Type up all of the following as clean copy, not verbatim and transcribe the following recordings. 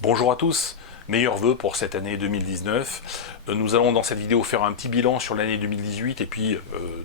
Bonjour à tous, meilleurs vœux pour cette année 2019. Nous allons dans cette vidéo faire un petit bilan sur l'année 2018 et puis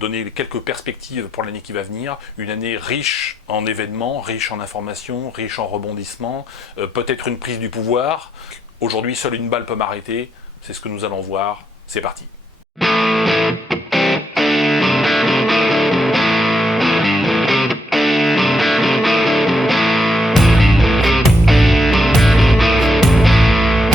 donner quelques perspectives pour l'année qui va venir. Une année riche en événements, riche en informations, riche en rebondissements, peut-être une prise du pouvoir. Aujourd'hui, seule une balle peut m'arrêter, c'est ce que nous allons voir. C'est parti.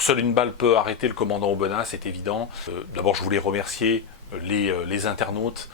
Seule une balle peut arrêter le commandant Aubenas, c'est évident. D'abord, je voulais remercier les internautes,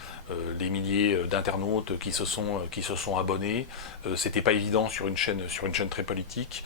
les milliers d'internautes qui se sont abonnés. C'était pas évident sur une chaîne très politique,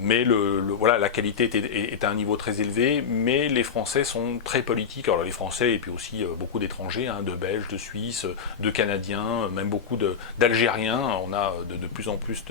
mais voilà, la qualité est à un niveau très élevé, mais les Français sont très politiques. Alors les Français et puis aussi beaucoup d'étrangers, hein, de Belges, de Suisses, de Canadiens, même beaucoup d'Algériens. On a de plus en plus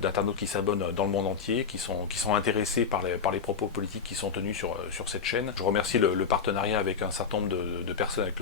d'internautes qui s'abonnent dans le monde entier, qui sont intéressés par les propos politiques qui sont tenus sur cette chaîne. Je remercie le partenariat avec un certain nombre de personnes avec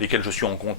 lesquelles je suis en contact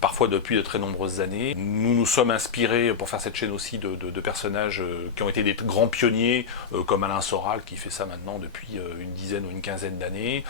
parfois depuis de très nombreuses années. Nous nous sommes inspirés pour faire cette chaîne aussi de personnages qui ont été des grands pionniers, comme Alain Soral qui fait ça maintenant depuis une dizaine ou une quinzaine d'années.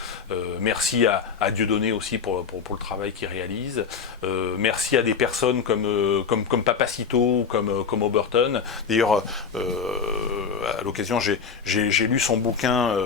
Merci à Dieudonné aussi pour le travail qu'il réalise. Merci à des personnes comme Papacito ou comme Overton. D'ailleurs, à l'occasion, j'ai lu son bouquin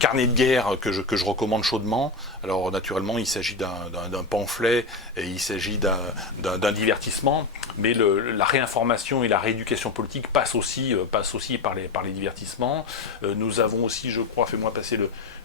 Carnet de guerre que je recommande chaudement. Alors naturellement, il s'agit d'un pamphlet et il s'agit d'un divertissement, mais la réinformation et la rééducation politique passent aussi par les divertissements. Nous avons aussi, je crois, fais-moi passer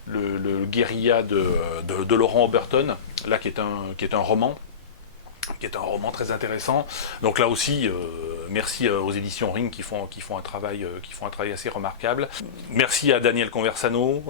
le guérilla de Laurent Overton, là qui est un roman. Qui est un roman très intéressant. Donc là aussi, merci aux éditions Ring qui font un travail assez remarquable. Merci à Daniel Conversano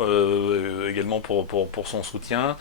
également pour son soutien.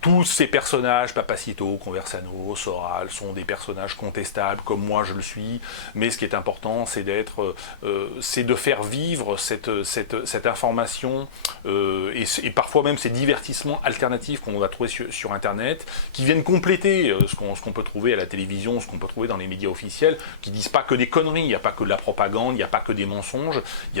Tous ces personnages, Papacito, Conversano, Soral, sont des personnages contestables, comme moi je le suis, mais ce qui est important, c'est de faire vivre cette information et parfois même ces divertissements alternatifs qu'on va trouver sur Internet, qui viennent compléter ce qu'on peut trouver à la télévision, ce qu'on peut trouver dans les médias officiels, qui disent pas que des conneries, il n'y a pas que de la propagande, il n'y a pas que des mensonges, il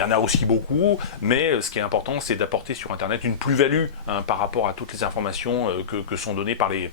y en a aussi beaucoup, mais ce qui est important, c'est d'apporter sur Internet une plus-value par rapport à toutes les informations que sont données par les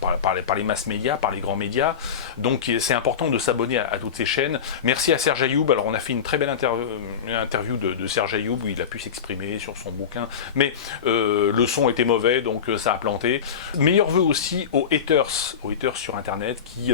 mass médias, par les grands médias. Donc c'est important de s'abonner à toutes ces chaînes. Merci à Serge Ayoub. Alors on a fait une très belle interview de Serge Ayoub où il a pu s'exprimer sur son bouquin, mais le son était mauvais, donc ça a planté. Meilleurs vœux aussi aux haters sur Internet qui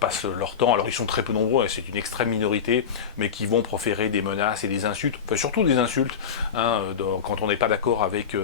passent leur temps, alors ils sont très peu nombreux, hein, c'est une extrême minorité, mais qui vont proférer des menaces et des insultes, enfin surtout des insultes, hein, quand on n'est pas d'accord avec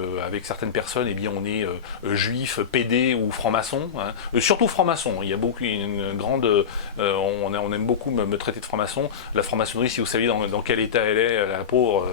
certaines personnes, eh bien on est juif, PD ou franc-maçon, hein. Surtout franc-maçon, il y a une grande... on aime beaucoup me traiter de franc-maçon. La franc-maçonnerie, si vous saviez dans quel état elle est, la pauvre...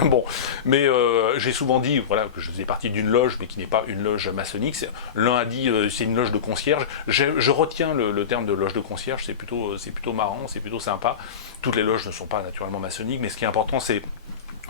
bon, mais j'ai souvent dit voilà, que je faisais partie d'une loge, mais qui n'est pas une loge maçonnique. L'un a dit c'est une loge de concierge. Je retiens le terme de loge de concierge, c'est plutôt marrant, c'est plutôt sympa. Toutes les loges ne sont pas naturellement maçonniques, mais ce qui est important, c'est...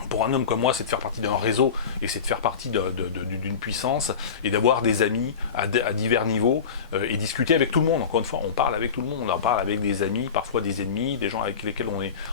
Pour un homme comme moi, c'est de faire partie d'un réseau et c'est de faire partie d'une puissance et d'avoir des amis à divers niveaux et discuter avec tout le monde. Encore une fois, on parle avec tout le monde, on parle avec des amis, parfois des ennemis, des gens avec lesquels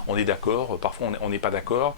on est d'accord, parfois on n'est pas d'accord.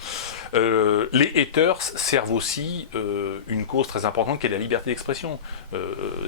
Les haters servent aussi une cause très importante qui est la liberté d'expression.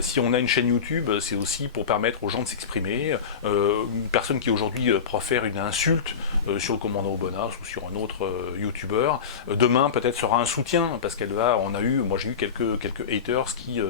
Si on a une chaîne YouTube, c'est aussi pour permettre aux gens de s'exprimer. Une personne qui aujourd'hui profère une insulte sur le commandant Aubenas ou sur un autre YouTuber, demain peut-être sera un soutien parce moi j'ai eu quelques haters qui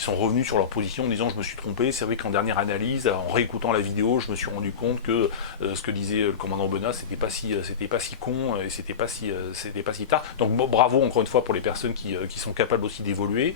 sont revenus sur leur position en disant je me suis trompé, c'est vrai qu'en dernière analyse, en réécoutant la vidéo, je me suis rendu compte que ce que disait le commandant Aubenas c'était pas si con et c'était pas si tard. Donc bon, bravo encore une fois pour les personnes qui sont capables aussi d'évoluer.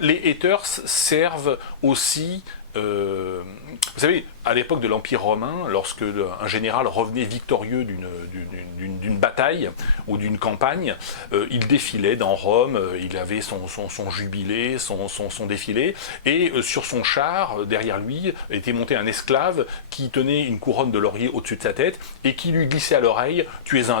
Les haters servent aussi vous savez, à l'époque de l'Empire romain, lorsque un général revenait victorieux d'une bataille ou d'une campagne, il défilait dans Rome, il avait son jubilé, son défilé, et sur son char, derrière lui, était monté un esclave qui tenait une couronne de laurier au-dessus de sa tête et qui lui glissait à l'oreille « Tu es un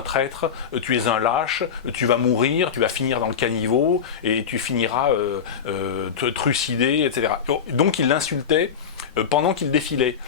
traître, tu es un lâche, tu vas mourir, tu vas finir dans le caniveau et tu finiras trucidé, etc. » Donc il l'insultait pendant qu'il défilait.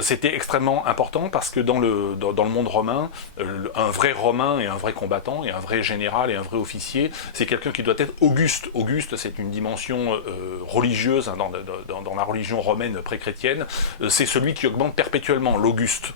C'était extrêmement important parce que dans le monde romain, un vrai romain et un vrai combattant, et un vrai général et un vrai officier, c'est quelqu'un qui doit être auguste. Auguste, c'est une dimension religieuse hein, dans la religion romaine pré-chrétienne, c'est celui qui augmente perpétuellement, l'auguste.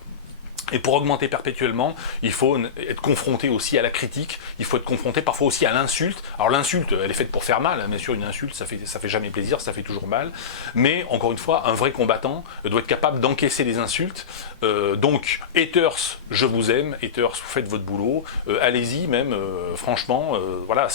Et pour augmenter perpétuellement, il faut être confronté aussi à la critique, il faut être confronté parfois aussi à l'insulte. Alors l'insulte, elle est faite pour faire mal, hein. Bien sûr une insulte, ça fait jamais plaisir, ça fait toujours mal. Mais encore une fois, un vrai combattant doit être capable d'encaisser les insultes. Donc, haters, je vous aime, haters, vous faites votre boulot, allez-y même, franchement, voilà,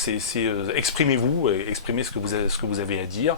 exprimez-vous, exprimez ce que vous avez à dire.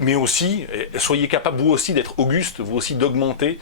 Mais aussi, soyez capable vous aussi d'être auguste, vous aussi d'augmenter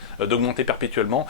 perpétuellement.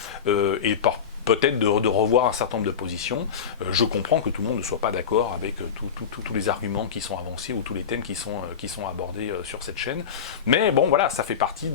Et peut-être de revoir un certain nombre de positions. Je comprends que tout le monde ne soit pas d'accord avec tous les arguments qui sont avancés ou tous les thèmes qui sont abordés sur cette chaîne. Mais bon, voilà, ça fait partie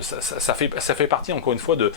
ça fait partie encore une fois de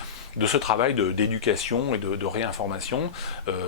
ce travail d'éducation et de réinformation.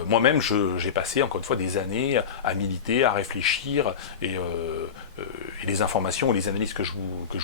Moi-même, j'ai passé encore une fois des années à militer, à réfléchir et les informations et les analyses que je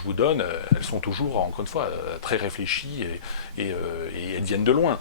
vous donne, elles sont toujours, encore une fois, très réfléchies et elles viennent de loin.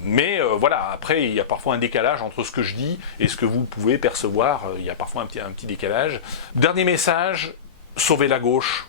Mais voilà, après, il y a parfois un décalage entre ce que je dis et ce que vous pouvez percevoir. Il y a parfois un petit décalage. Dernier message, sauvez la gauche.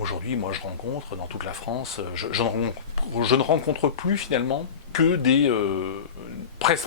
Aujourd'hui, moi, je rencontre dans toute la France, je ne rencontre plus finalement que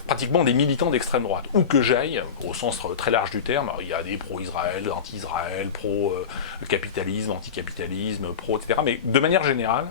pratiquement des militants d'extrême droite. Où que j'aille, au sens très large du terme, il y a des pro-Israël, anti-Israël, pro-capitalisme, anti-capitalisme, etc. Mais de manière générale,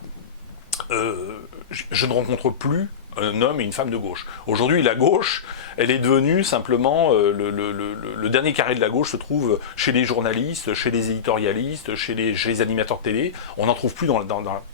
je ne rencontre plus un homme et une femme de gauche. Aujourd'hui, la gauche, elle est devenue simplement, le dernier carré de la gauche se trouve chez les journalistes, chez les éditorialistes, chez les animateurs de télé. On n'en trouve plus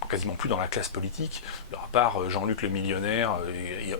quasiment plus dans la classe politique, à part Jean-Luc le millionnaire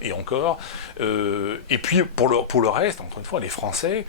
et encore. Et puis pour le reste, encore une fois, les Français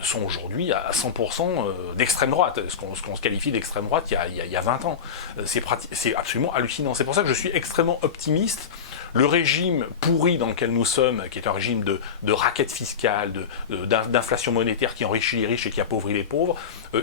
sont aujourd'hui à 100% d'extrême droite, ce qu'on se qualifie d'extrême droite il y a 20 ans. C'est absolument hallucinant. C'est pour ça que je suis extrêmement optimiste. Le régime pourri dans lequel nous sommes, qui est un régime de raquette fiscale, d'inflation monétaire qui enrichit les riches et qui appauvrit les pauvres,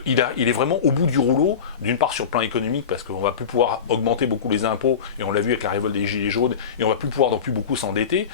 il est vraiment au bout du rouleau, d'une part sur le plan économique, parce qu'on ne va plus pouvoir augmenter beaucoup les impôts, et on l'a vu avec la révolte des Gilets jaunes, et on ne va plus pouvoir non plus beaucoup s'endetter,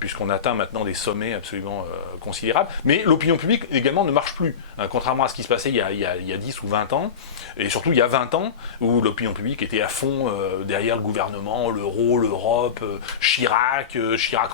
puisqu'on atteint maintenant des sommets absolument considérables, mais l'opinion publique également ne marche plus, hein, contrairement à ce qui se passait il y a 10 ou 20 ans, et surtout il y a 20 ans, où l'opinion publique était à fond derrière le gouvernement, l'euro, l'Europe, Chirac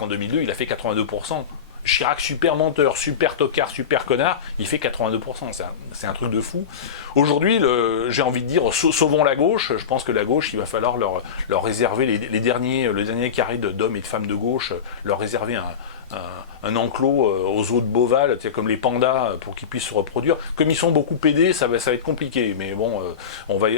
en 2002, il a fait 82%. Chirac, super menteur, super tocard, super connard, il fait 82%. C'est un truc de fou. Aujourd'hui, j'ai envie de dire, sauvons la gauche. Je pense que la gauche, il va falloir leur réserver le dernier carré d'hommes et de femmes de gauche, leur réserver un enclos aux eaux de Beauval, comme les pandas, pour qu'ils puissent se reproduire. Comme ils sont beaucoup pédés, ça va être compliqué. Mais bon, on va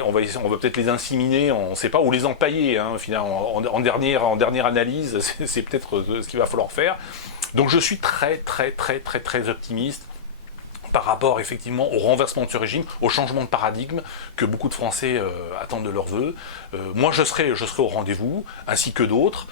peut-être les inséminer, on ne sait pas, ou les empailler. Hein, finalement, en dernière analyse, c'est peut-être ce qu'il va falloir faire. Donc je suis très optimiste par rapport effectivement au renversement de ce régime, au changement de paradigme que beaucoup de Français attendent de leurs vœux. Moi je serai au rendez-vous, ainsi que d'autres.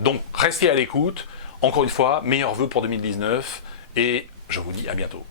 Donc restez à l'écoute. Encore une fois, meilleurs vœux pour 2019 et je vous dis à bientôt.